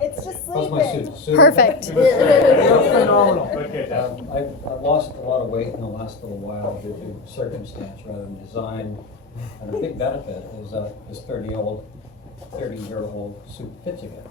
It's just How's my sleeping. suit? Perfect. Phenomenal. I've lost a lot of weight in the last little while due to circumstance rather than design. And a big benefit is that this 30-year-old suit fits again.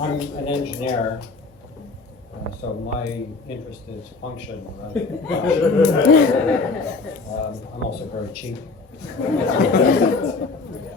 I'm an engineer, so my interest is function rather than fashion. I'm also very cheap.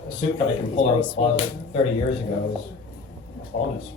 A suit that I can pull out of the closet 30 years ago is a bonus.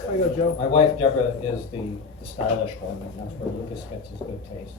There you go, Joe. My wife Deborah is the stylish one, and that's where Lucas gets his good taste.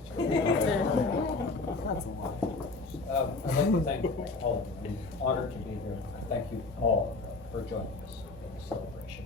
I'd like to thank all of you. I'm honored to be here. I thank you all for joining us in this celebration.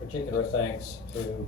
Particular thanks to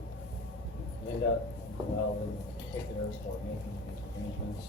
Linda and Mel in particular for making these arrangements.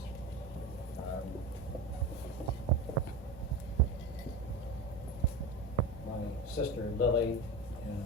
My sister Lily and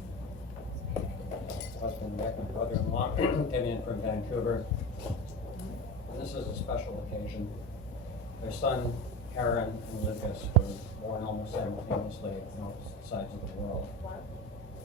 husband Nick, my brother-in-law, came in from Vancouver. And this is a special occasion. Their son, Aaron and Lucas, were born almost simultaneously on opposite sides of the world.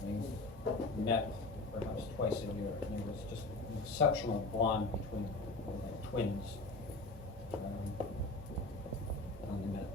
We met perhaps twice a year, and there was just an exceptional bond between them, like twins. And they met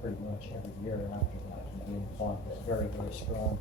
pretty much every year after that, and the bond was very, very strong.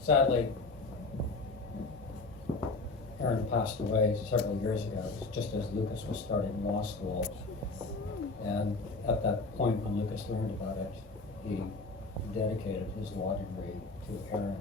Sadly, Aaron passed away several years ago, just as Lucas was starting law school. And at that point, when Lucas learned about it, he dedicated his law degree to Aaron.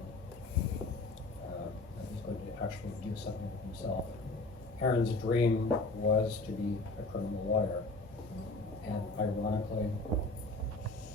And he's going to actually do something with himself. Aaron's dream was to be a criminal lawyer. And ironically,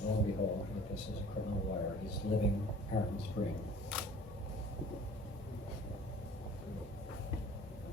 lo and behold, Lucas is a criminal lawyer. He's living Aaron's dream.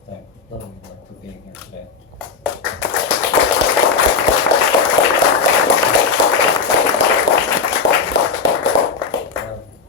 Thank Lily for being here today.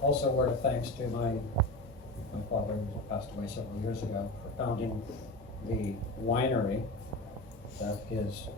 Also, a word of thanks to my father, who passed away several years ago, for founding the winery that is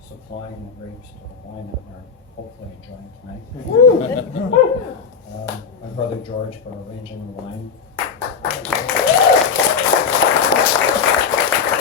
supplying the grapes to the wine that we're hopefully enjoying tonight. My brother George for arranging the wine. A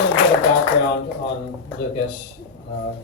little bit of background on Lucas.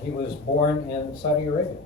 He was born in Saudi Arabia.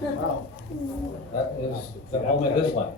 Wow. That is the home of his life.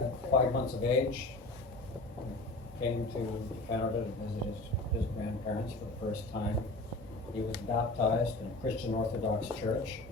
At 5 months of age, came to Canada to visit his grandparents for the first time. He was baptized in a Christian Orthodox church,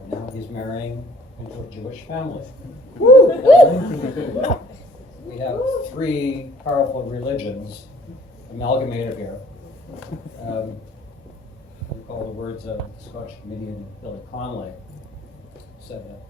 and now he's marrying into a Jewish family. We have three powerful religions amalgamated here. I recall the words of the Scottish comedian Billy Connolly, said that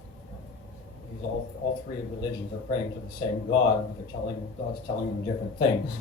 all three religions are praying to the same God, but God's telling them different things.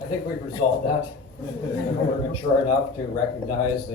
I think we've resolved that. We're mature enough to recognize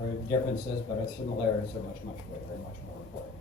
our differences, but our similarities are much, much greater and much more important.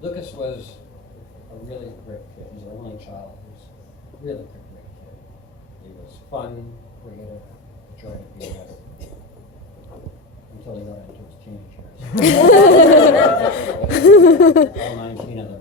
Lucas was a really great kid. He was our only child. He was really a great kid. He was fun, creative, a joy to be with, until he got into his teenage years. All 19 of them.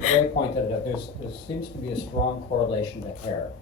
Ray pointed out there seems to be a strong correlation to hair.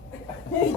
He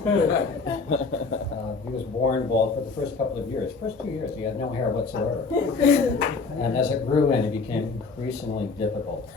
was born bald for the first couple of years. First 2 years, he had no hair whatsoever. And as it grew in, it became increasingly difficult.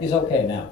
He's okay now.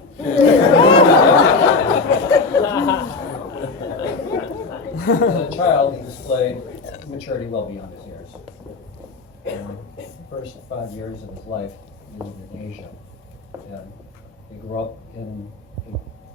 As a child, he displayed maturity well beyond his years. The first 5 years of his life, he lived in Asia. And he grew up in a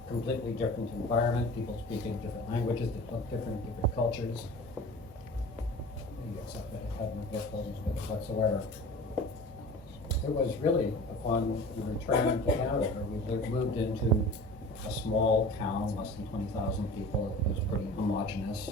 completely different environment, people speaking different languages, they look different cultures. Except that it had no difficulties with it whatsoever. It was really upon the return to Canada where we moved into a small town, less than 20,000 people. It was pretty homogeneous,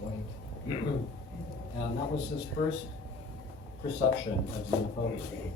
white. And that was his first perception of xenophobia.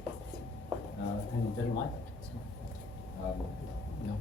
And he didn't like it.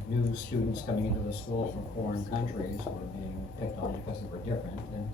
New students coming into the school from foreign countries were being picked on because they were different, and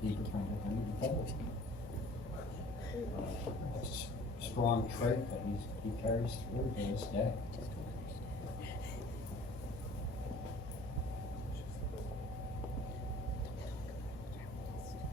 he befriended them and followed them. It's a strong trait that he carries through to this day.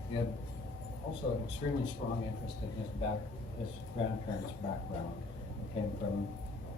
He had also an extremely strong interest in his grandparents' background. He came from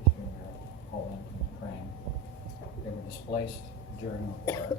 Eastern Europe, Poland, and Ukraine. They were displaced during the war,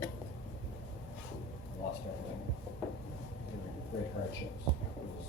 lost everything. There were great hardships. His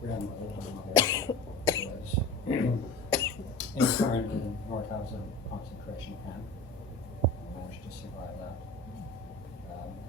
grandmother, my mother, was interned in Nordhausen concentration camp and managed to survive that.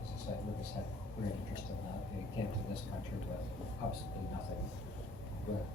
As I said, Lucas had great interest in that. He came to this country with absolutely nothing, with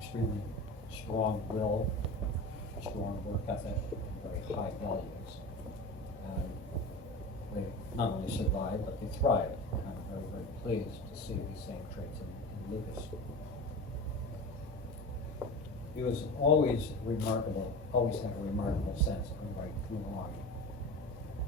extremely strong will, strong work ethic, and very high values. And they not only survived, but they thrived. And I'm very, very pleased to see these same traits in Lucas. He was always remarkable, always had a remarkable sense of right and wrong.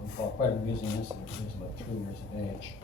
We recall quite an amusing incident. He was about 3 years of age.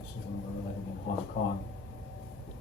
This was when we were living in Hong Kong.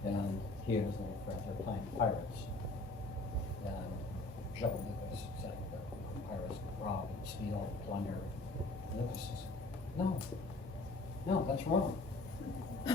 And he and his little friends were playing pirates. And Joe Lucas saying that pirates rob and steal and plunder. Lucas says, no, that's wrong.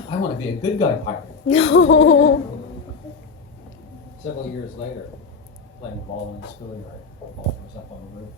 I want to be a good guy pirate. No. Several years later, playing ball in the schoolyard, the ball was up on the roof,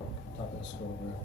on top of the school roof.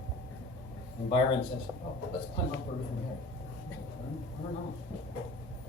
And Byron says, oh, let's climb up the roof from here. I don't know.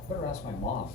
Better ask my mom.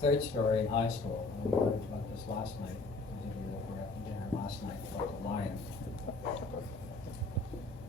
Third story in high school, we heard about this last night. Those of you that were at dinner last night about the Lion.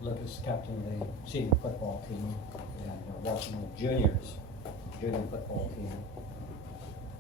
Lucas captained the senior football team, and we're watching the junior football team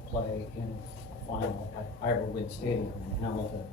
play in the final at Iverwood Stadium in Hamilton.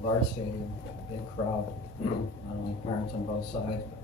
Large stadium, big crowd, not only parents on both sides, but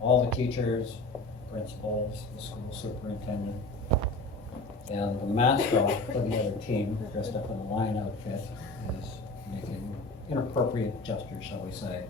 all the teachers, principals, the school superintendent, and the mascot for the other team, dressed up in a lion outfit, is making inappropriate gestures, shall we say,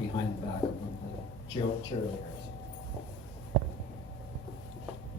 behind the back of the cheerleaders.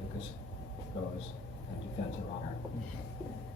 Lucas goes and defends her honor,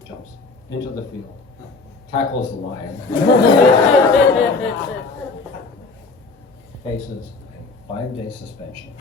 jumps into the field, tackles the lion, faces a 5-day suspension,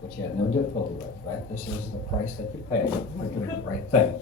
which he had no difficulty with, right? This is the price that you pay for doing the right thing.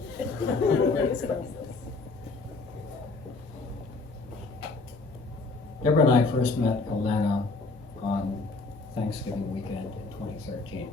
Deborah and I first met Alana on Thanksgiving weekend in 2013.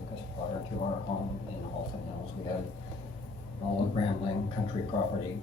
Lucas brought her to our home in Halton Hills. We had all the rambling country property.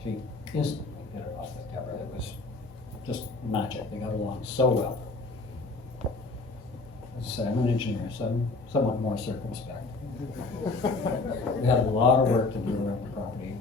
She instantly hit it off with Deborah. It was just magic. They got along so well. As I say, I'm an engineer, so I'm somewhat more circumspect. We had a lot of work to do around the property.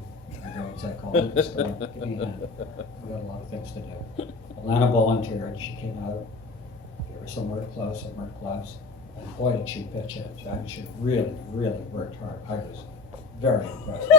I called it, just give me a hand. We got a lot of things to do. Alana volunteered. She came out, gave her some work clothes, some work gloves, and boy did she pitch in. I mean, she really, really worked hard. I was very impressed.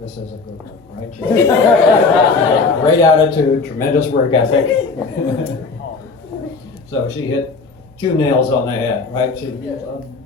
This is a good one, right? She had great attitude, tremendous work ethic. So she hit 2 nails on the head, right?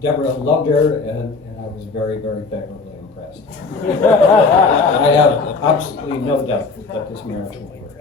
Deborah loved her, and I was very, very favorably impressed. I have absolutely no doubt that this marriage will work.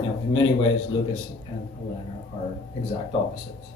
In many ways, Lucas and Alana are exact opposites.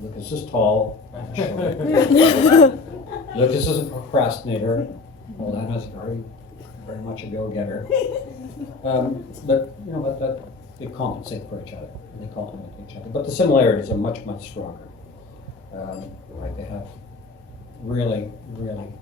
Lucas is tall and short. Lucas is a procrastinator. Alana is very, very much a go-getter. But they compensate for each other. They complement each other. But the similarities are much, much stronger. Right? They have really, really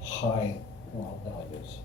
high moral values.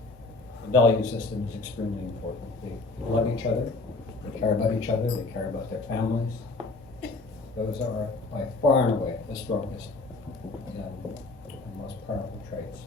The value system is extremely important. They love each other, they care about each other, they care about their families. Those are by far and away the strongest and most powerful traits.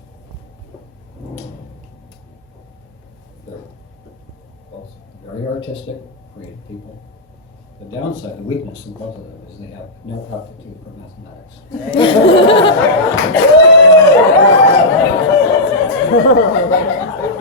They're both very artistic, creative people. The downside, the weakness in both of them is they have no aptitude for mathematics.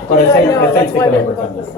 But I think they can overcome that.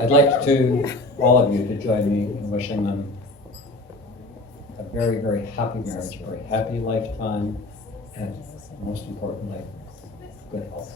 I'd like to all of you to join me in wishing them a very, very happy marriage, a very happy lifetime, and most importantly, good health.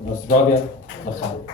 Na zdrowie, l'chaim.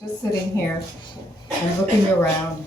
Just sitting here and looking around,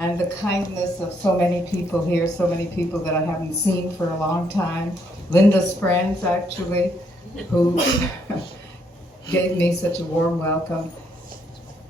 and the kindness of so many people here, so many people that I haven't seen for a long time. Linda's friends, actually, who gave me such a warm welcome.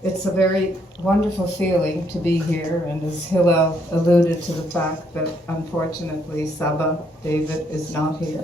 It's a very wonderful feeling to be here, and as Hillel alluded to the fact that unfortunately Saba David is not here.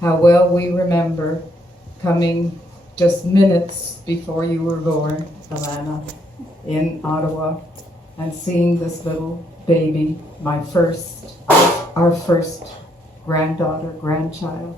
How well we remember coming just minutes before you were born, Alana, in Ottawa, and seeing this little baby, our first granddaughter, grandchild.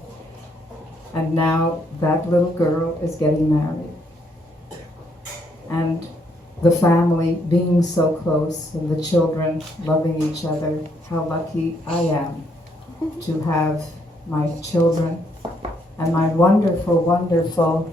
And now that little girl is getting married. And the family being so close and the children loving each other, how lucky I am to have my children and my wonderful, wonderful,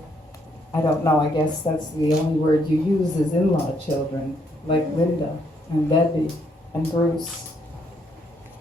I don't know, I guess that's the only word you use is in-law children, like Linda and Debbie and Bruce.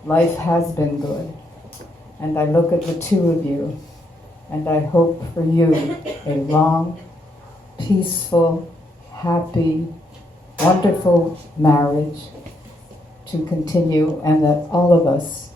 Life has been good. And I look at the two of you and I hope for you a long, peaceful, happy, wonderful marriage to continue, and that all of us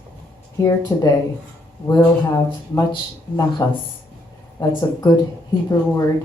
here today will have much nachas. That's a good Hebrew word,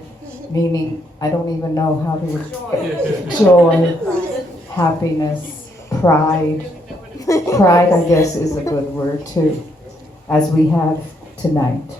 meaning, I don't even know how to, joy, happiness, pride. Pride, I guess, is a good word too, as we have tonight.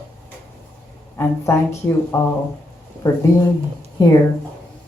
And thank you all for being here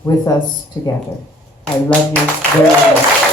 with us together. I love you very much.